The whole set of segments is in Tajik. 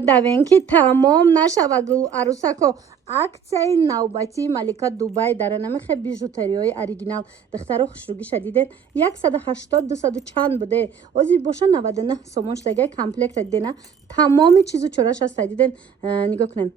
давен ки тамом нашавад арусако аксияи навбатии Малика Дубай дар намихе бижутериёи оригинал духтаро хушругӣ шадиден 180 200 чанд буде ози боша 99 сомон шдаgai комплект дидена тамоми чизу чораш аст диден нигоҳ кунен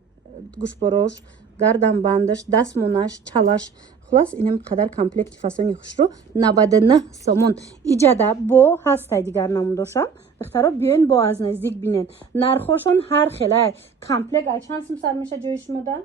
гӯшборош гарданбандаш дастмонаш чалаш خلاص اینم قدر کامپلکت فاسونی خوش رو 99 سومون ایجاده با هسته دیگر نموداشم دخترها بیاین با از نزدیک بینین نرخوشون هر خیلی کامپلکت ای چند سم سر میشه جایش مدن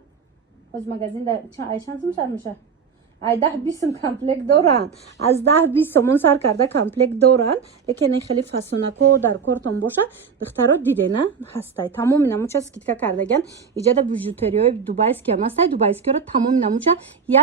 از مگزین ای چند سم سر میشه ای 10-20 سم کامپلکت دارن از 10-20 سومون سر کرده کامپلکت دارن لیکن خیلی فاسونکو در کارتون باشه دخترها دیدین هسته تمام نموچه سکیتکا کردگن ایجاد بیژوتریای دوبایسکی هم هسته دوبایسکی رو تمام نموچه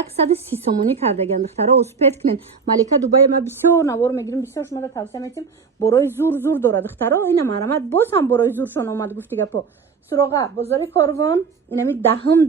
130 سومونی کردگن دخترها اسپیت کنین مالکه دوبای ما بسیار نوار میگیریم بسیار شما رو توصیه میتیم برای زور داره دخترها اینا مرامت باز هم برای زورشون اومد گفتی گپا سراغا بازار کاروان اینمی دهم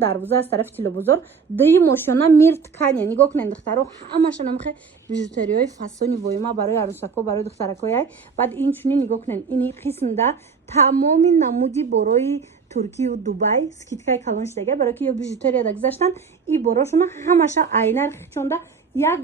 دروازه از طرف تیلو بازار دی ماشینا میرت کنه نگاه کنین دخترها همش نمیخه بیژوتریای فسونی وایما برای عروسکا برای دخترکای بعد این چونی نگاه کنین این قسم ده تمام نمودی برای ترکیه و دبی سکیتکای کلانش دیگه برای که بیژوتریا دا گذاشتن این براشون همش عینر خچونده یک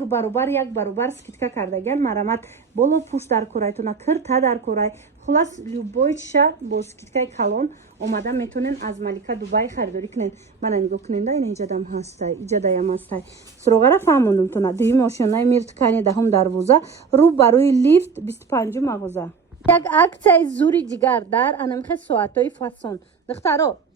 برابر скидка кардаган марамат боло пуш дар корайтуна кирта дар корай хулас любой чиша бо скидкаи калон омада метонен аз Малика Дубай харидорӣ кунен мана нигоҳ кунен да ина иҷадам ҳастай иҷадаям ҳастай суроғара фаҳмондум туна дуюм ошёнаи мирткани даҳум дарвоза рӯ барои лифт 25 мағоза як аксияи зури дигар дар анамихе соатҳои фасон духтаро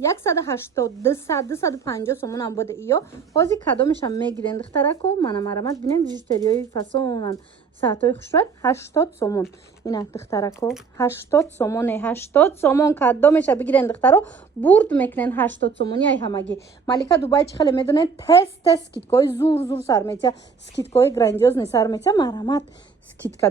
180-250 сомон ам буде иё ҳозир кадомешам мегирен духтарако мана марамат бинем бижутериёи фасонан саатҳои хушрат 80 сомон ина духтарако 80 сомоне 80 сомон кадомеша бигирен духтаро бурд мекунен 80 сомони ай ҳамагӣ Малика Дубай чи хеле медонен тест скидкаҳои зур сар метия скидкаҳои грандиозни сар метия марамат скидка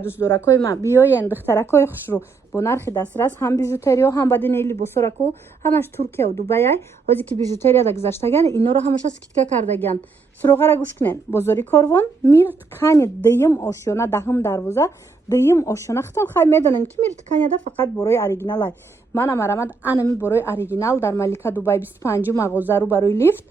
дӯстдоракои ма биёен духтаракои хушрӯ бо нархи дастрас ҳам бижутериё ҳам бадини либосораку ҳамаш Туркия ва Дубай ай ҳозир ки бижутерия да гузаштаган иноро ҳамаша скидка кардаган суроғара гӯш кунен бозори корвон мирткани дуюм ошёна даҳум дарвоза дуюм ошёна хитон хай медонен ки миртканияда фақат борои оригинал ай мана марамат анами борои оригинал дар Малика Дубай 25 мағозару барои лифт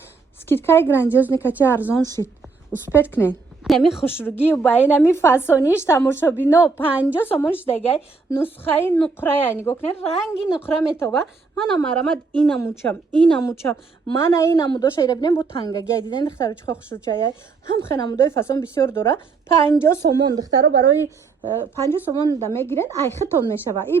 скидкаи грандиозни кати арзон шид успет кунен нами хушругӣ ба инами фасониш тамошобино 50 сомон шидагай нусхаи нуқрая нигоҳ кунед ранги нуқра метоба мана марамат инамучам мана инамудоша ира бинем бо тангагай диден духтаро чихо хушручая ҳам хенамудои фасон бисёр дора 50 сомон духтаро барои 50 сомон да мегирен ай хитон мешава и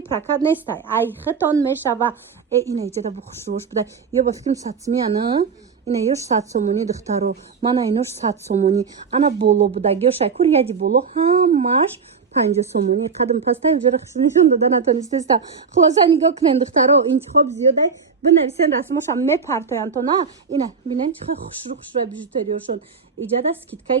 прокат нестай ай хитон мешава ина иҷада бо хушрӯш буда ё ба фикрам сатсмияна ина ёш 100 сомони духтаро мана инош 100 сомони ана боло будагиё шайкур яди боло ҳамаш 50 сомони қадам пастай уҷара хушрӯнишон дода натонистеста хулоса нигоҳ кунен духтаро интихоб зиёдай бинависен расмоша мепартоянд то на ина бинен чихо хушрӯ бижутериёшон иҷада скидкаи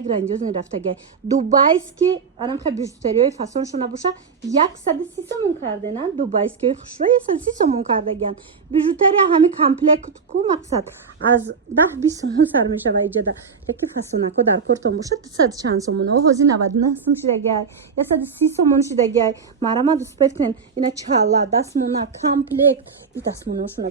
грандиозни рафтагай дубайски анамхе бижутериёи фасоншона боша 130 сомон кардена дубайскиёи хушрӯ 130 сомон кардаган бижутерия ҳами комплект ку мақсад аз 10-20 сомон сар мешава иҷада яки фасонако дар кортон боша 200 чанд сомон ҳозир 99 сом шидагай 130 сомон шидагай марамат успет кунен ина чала дастмона комплект и дастмонашона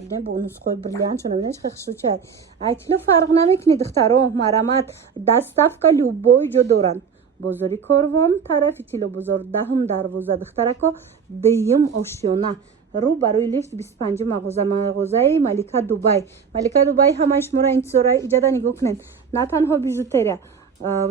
бинен бо нусхои бриллиантшона бинен чихо хушрӯчай айтило фарқ намекуни духтаро марамат доставка любой ҷо доранд бозори корвон тарафи тило бозор даҳум дарвоза духтарако дуюм ошёна рӯ барои лифт 25 мағозаи Малика Дубай ҳамаи шуморо интизора иҷада нигоҳ кунен на танҳо бижутерия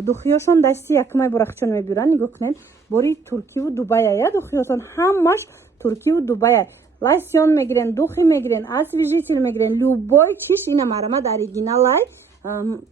духиёшон дасти якмай борахчон мебиранд нигоҳ кунен бори Туркияву Дубай ая духиётон ҳамаш Туркияву Дубай ай лосьон мегирен духи мегирен освежитель мегирен любой чиш ина марамат оригинал ай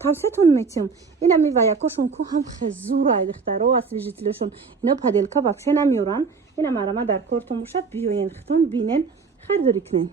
тавсиятон метиҳам инами ваякошон ку ҳам хезурай духтаро освежителешон ино паделка вообще намеёранд ина марамат дар кортон бошад биёен хитон бинен харидорӣ кунен